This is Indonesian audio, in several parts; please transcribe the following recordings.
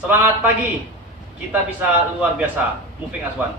Semangat pagi, kita bisa luar biasa. Moving as one.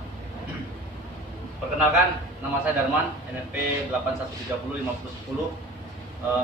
Perkenalkan, nama saya Darman, NNP 81305010,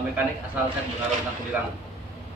mekanik asal set Bengaro Kulirang.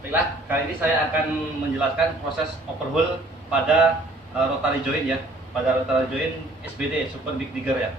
Baiklah, kali ini saya akan menjelaskan proses overhaul pada rotary joint ya, pada rotary joint SBD Super Big Digger ya.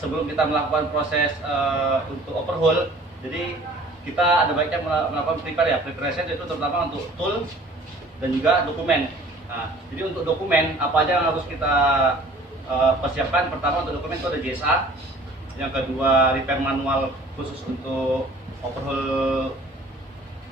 Sebelum kita melakukan proses untuk overhaul, jadi kita ada baiknya melakukan prepare ya. Preparation itu terutama untuk tool dan juga dokumen. Nah, jadi untuk dokumen apa aja yang harus kita persiapkan? Pertama untuk dokumen itu ada JSA, yang kedua repair manual khusus untuk overhaul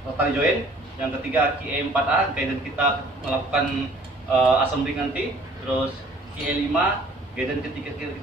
rotary joint, yang ketiga QE4A guidance kita melakukan assembly nanti, terus QE5 guidance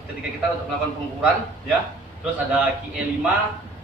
ketika kita untuk melakukan pengukuran ya, terus ada QE5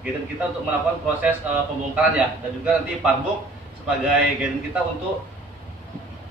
guidance kita untuk melakukan proses pembongkaran ya, dan juga nanti Parbook sebagai guidance kita untuk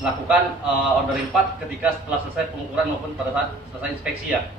melakukan ordering part ketika setelah selesai pengukuran maupun pada saat selesai inspeksi ya.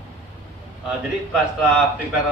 Jadi setelah prepare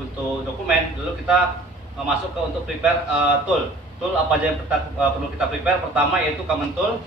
untuk dokumen, dulu kita masuk ke untuk prepare tool. Tool apa aja yang perlu kita prepare? Pertama yaitu common tool,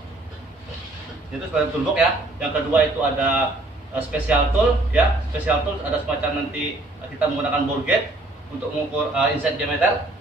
itu sebagai toolbox ya. Yang kedua itu ada special tool ya. Special tool ada semacam nanti kita menggunakan bore gauge untuk mengukur inside diameter.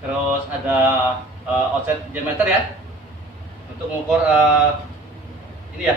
Terus ada outside diameter ya, untuk mengukur ini ya,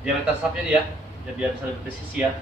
diameter subnya ya, jadi biar bisa lebih presisi ya.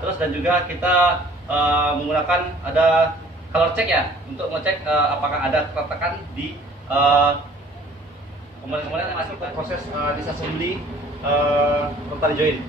Terus dan juga kita menggunakan ada color check ya, untuk mengecek apakah ada keretakan di komponen-komponen yang masuk ke proses disassembly rotary joint,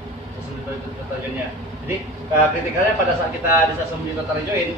rotary jointnya. Jadi kritikalnya pada saat kita disassembly rotary joint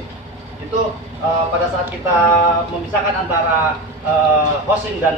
itu pada saat kita memisahkan antara housing dan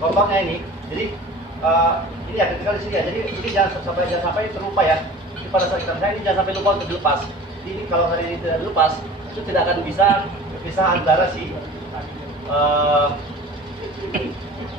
rotornya ini, jadi ini ya kritikal di sini ya. Jadi ini jangan sampai terlupa ya. Jadi pada saat kita misalnya ini jangan sampai lupa untuk dilepas. Jadi ini kalau hari ini tidak dilepas, itu tidak akan bisa berpisah antara si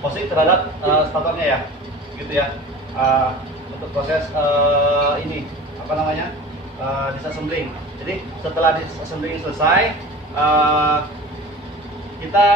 housing terhadap statornya ya, gitu ya. Untuk proses ini apa namanya, disassembling. Jadi setelah disassembling selesai, kita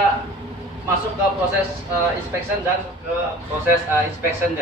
masuk ke proses inspection dan ke proses inspection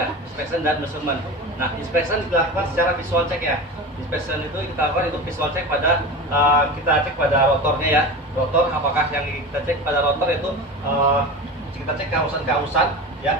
dan measurement. Nah, inspection dilakukan secara visual check ya. Inspection itu kita lakukan itu visual check pada kita cek pada rotornya ya. Rotor apakah yang kita cek pada rotor itu kita cek kausan ya.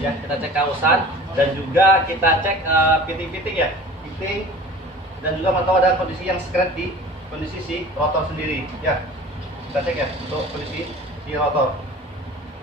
Ya, kita cek kausan dan juga kita cek fitting ya. Fitting dan juga mantau ada kondisi yang secret di kondisi si rotor sendiri ya. Kita cek ya untuk kondisi si rotor.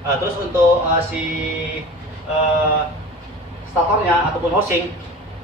Terus untuk si statornya ataupun housing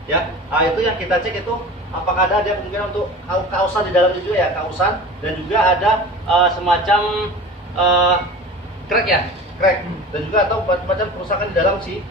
ya, itu yang kita cek itu apakah ada kemungkinan untuk kausan di dalamnya juga ya, kausan, dan juga ada semacam crack ya, crack, dan juga atau macam kerusakan di dalam si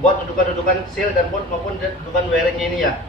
buat dudukan seal dan maupun dudukan wiringnya ini ya,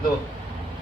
gitu.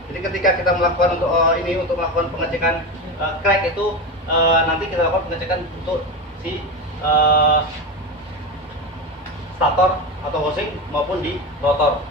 Jadi ketika kita melakukan untuk ini untuk melakukan pengecekan crack itu nanti kita lakukan pengecekan untuk si stator atau housing maupun di rotor.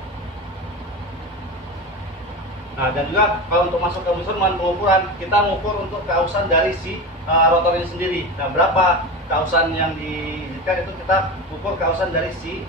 Nah, dan juga kalau untuk masuk ke measurement pengukuran, kita mengukur untuk kausan dari si rotor ini sendiri. Nah, berapa kausan yang diizinkan itu kita ukur kausan dari si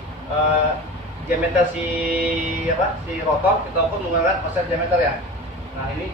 diameter si rotor, kita ukur menggunakan offset diameter ya. Nah, ini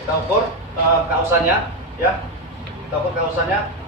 kita ukur kausannya ya. Kita ukur kausannya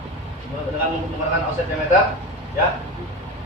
dengan menggunakan offset diameter ya.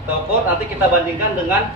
Kita ukur, nanti kita bandingkan dengan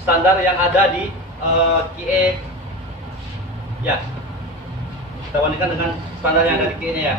standar yang ada di QE ya. Kita bandingkan dengan standar yang ada di QE-nya ya.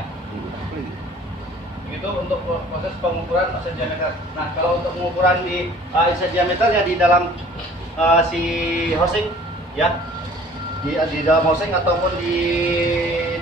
Begitu untuk proses pengukuran offset diameter. Nah, kalau untuk pengukuran di offset diameternya di dalam si housing ya, di dalam housing ataupun di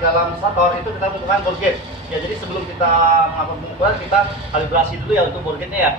dalam stator itu kita membutuhkan bore gauge ya. Jadi sebelum kita melakukan pengukuran, kita kalibrasi dulu ya untuk bore gauge-nya ya.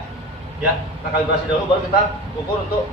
Ya, kita kalibrasi dulu baru kita ukur untuk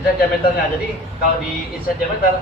inside diameternya. Jadi kalau di inside diameter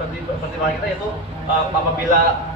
pertimbangan kita itu apabila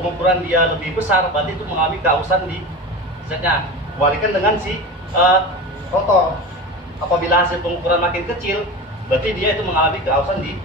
pengukuran dia lebih besar, berarti itu mengalami kausan di inside-nya. Kebalikan dengan si rotor, apabila hasil pengukuran makin kecil berarti dia itu mengalami keausan di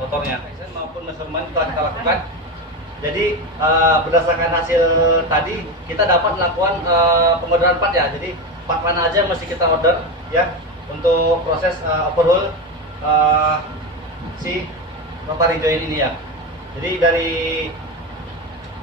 motornya. Maupun measurement telah kita lakukan. Jadi berdasarkan hasil tadi kita dapat melakukan pengorderan part ya. Jadi part mana aja yang mesti kita order ya untuk proses overhaul si rotary joint ini ya. Jadi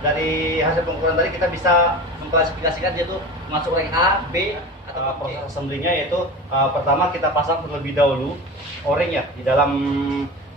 dari hasil pengukuran tadi kita bisa mengklasifikasikan dia tuh masuk rank A, B atau proses assembly-nya, yaitu pertama kita pasang terlebih dahulu o-ring ya di dalam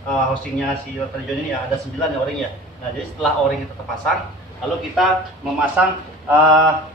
housingnya si rotary joint ini ya, ada 9 ya o-ring ya. Nah, jadi setelah o-ring itu terpasang, lalu kita memasang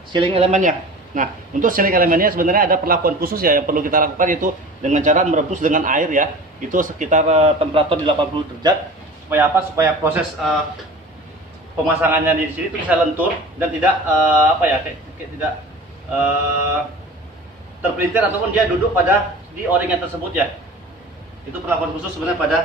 sealing elemennya. Nah, untuk sealing elemennya sebenarnya ada perlakuan khusus ya yang perlu kita lakukan, yaitu dengan cara merebus dengan air ya. Itu sekitar temperatur di 80 derajat supaya apa? Supaya proses pemasangannya di sini itu bisa lentur dan tidak tidak terpelintir ataupun dia duduk pada di o-ringnya tersebut ya. Itu perlakuan khusus sebenarnya pada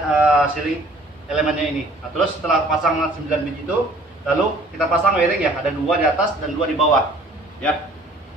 sealing elemennya ini. Nah, terus setelah pasang 9 biji itu, lalu kita pasang wiring ya, ada 2 di atas dan 2 di bawah ya.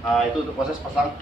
Nah, itu untuk proses pasang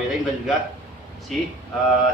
wiring dan juga si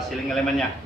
sealing elemennya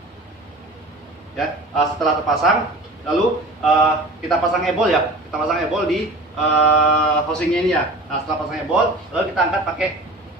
ya. Setelah terpasang, lalu kita pasang ebol ya, kita pasang ebol di housingnya ini ya. Nah, setelah pasang ebol, lalu kita angkat pakai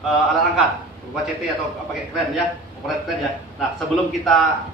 alat angkat berupa CT atau pakai kren ya, overhead kren ya. Nah, sebelum kita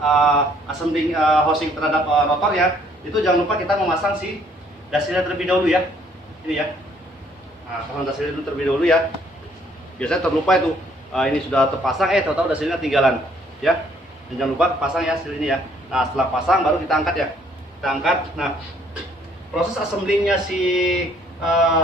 assembling housing terhadap rotor ya, itu jangan lupa kita memasang si dasilnya terlebih dahulu ya, ini ya. Nah, pasang dasilnya dulu terlebih dahulu ya. Biasanya terlupa itu, ini sudah terpasang, tahu-tahu dasilnya tinggalan ya. Dan jangan lupa pasang ya sil ini ya. Nah, setelah pasang baru kita angkat ya, kita angkat. Nah, proses assemblingnya si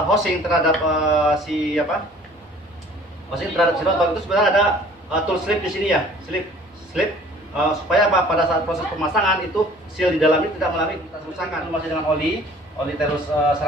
housing terhadap housing terhadap si rotor itu sebenarnya ada tool slip di sini ya, slip supaya apa? Pada saat proses pemasangan itu seal di dalam ini tidak mengalami kerusakan. Masih dengan oli terus 100.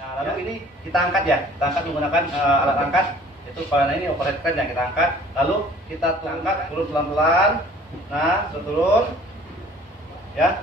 Nah, lalu ini kita angkat ya, kita angkat menggunakan alat angkat, itu pada ini overhead crane yang kita angkat. Lalu kita angkat turun pelan-pelan. Nah, turun ya.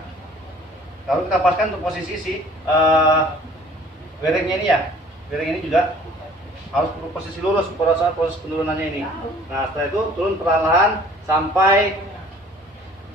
Lalu kita paskan untuk posisi si wiringnya ini ya. Wiring ini juga harus posisi lurus pada saat proses penurunannya ini. Nah, setelah itu turun perlahan sampai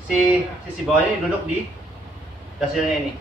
si sisi bawahnya ini duduk di dasilnya ini.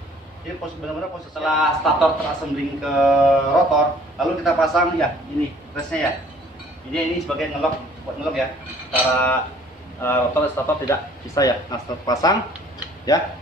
Jadi benar-benar posisi setelah stator terassembling ke rotor, lalu kita pasang ya ini presnya ya. Ini sebagai ngelok, buat ngelok ya. Cara rotor dan stator tidak bisa ya. Nah, setelah pasang ya,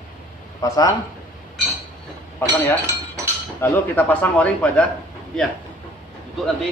pasang ya. Lalu kita pasang o-ring pada ya. Itu nanti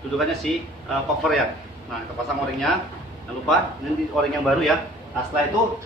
dudukannya si cover ya. Nah, kita pasang o-ringnya. Jangan lupa ini o-ring yang baru ya. Nah, setelah itu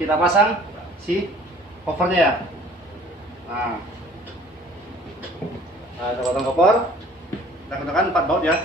kita pasang si covernya ya. Nah, kita pasang cover. Kita gunakan 4 baut ya.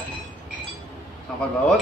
4 baut.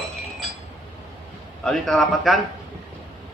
Lalu kita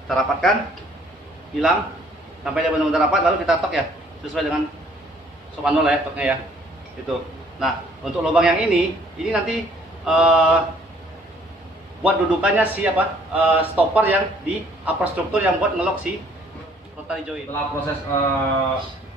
rapatkan, hilang sampai dia benar-benar rapat. Lalu kita tok ya, sesuai dengan sop manual ya, toknya ya. Itu. Nah, untuk lubang yang ini nanti buat dudukannya si stopper yang di upper struktur yang buat ngelok si rotary joint. Setelah proses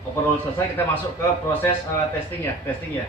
overhaul selesai, kita masuk ke proses testing ya.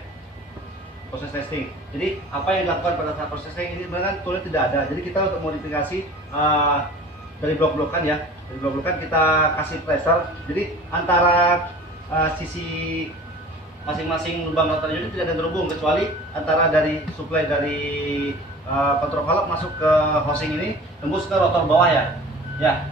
Proses testing. Jadi apa yang dilakukan pada saat proses testing ini sebenarnya toolnya tidak ada. Jadi kita untuk modifikasi dari blok-blokan ya. Dari blok-blokan kita kasih pressure. Jadi antara sisi masing-masing lubang rotary joint tidak ada terhubung, kecuali antara dari supply dari kontrol valve masuk ke housing ini tembus ke rotor bawah ya. Ya.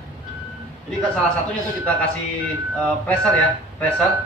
Jadi salah satunya itu kita kasih pressure ya, pressure.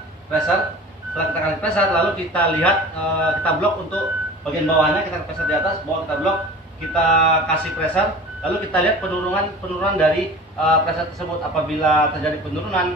Setelah kita kasih pressure, lalu kita lihat, kita blok untuk bagian bawahnya, kita pressure di atas, bawah kita blok, kita kasih pressure, lalu kita lihat penurunan dari pressure tersebut. Apabila terjadi penurunan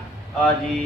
di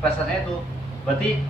pressure-nya itu, berarti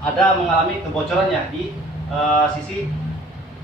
ada mengalami kebocorannya di sisi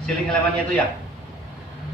sealing elemennya itu ya.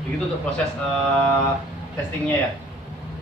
Begitu untuk proses testingnya ya.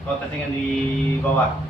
Kalau testing yang di bawah.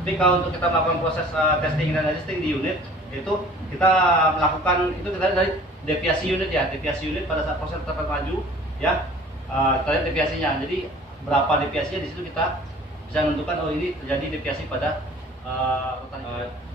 Tapi kalau untuk kita melakukan proses testing dan adjusting di unit, itu kita melakukan itu kita dari deviasi unit ya. Deviasi unit pada saat proses terus maju ya. Kita lihat deviasinya. Jadi berapa deviasinya di situ kita bisa menentukan oh ini terjadi deviasi pada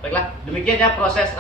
baiklah, demikian ya proses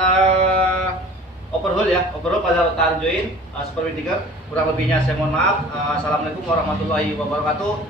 overhaul ya, overhaul pada rotary joint Super Winddigger. Kurang lebihnya saya mohon maaf. Assalamualaikum warahmatullahi wabarakatuh.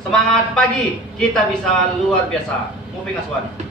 Semangat pagi, kita bisa luar biasa. Moving as one.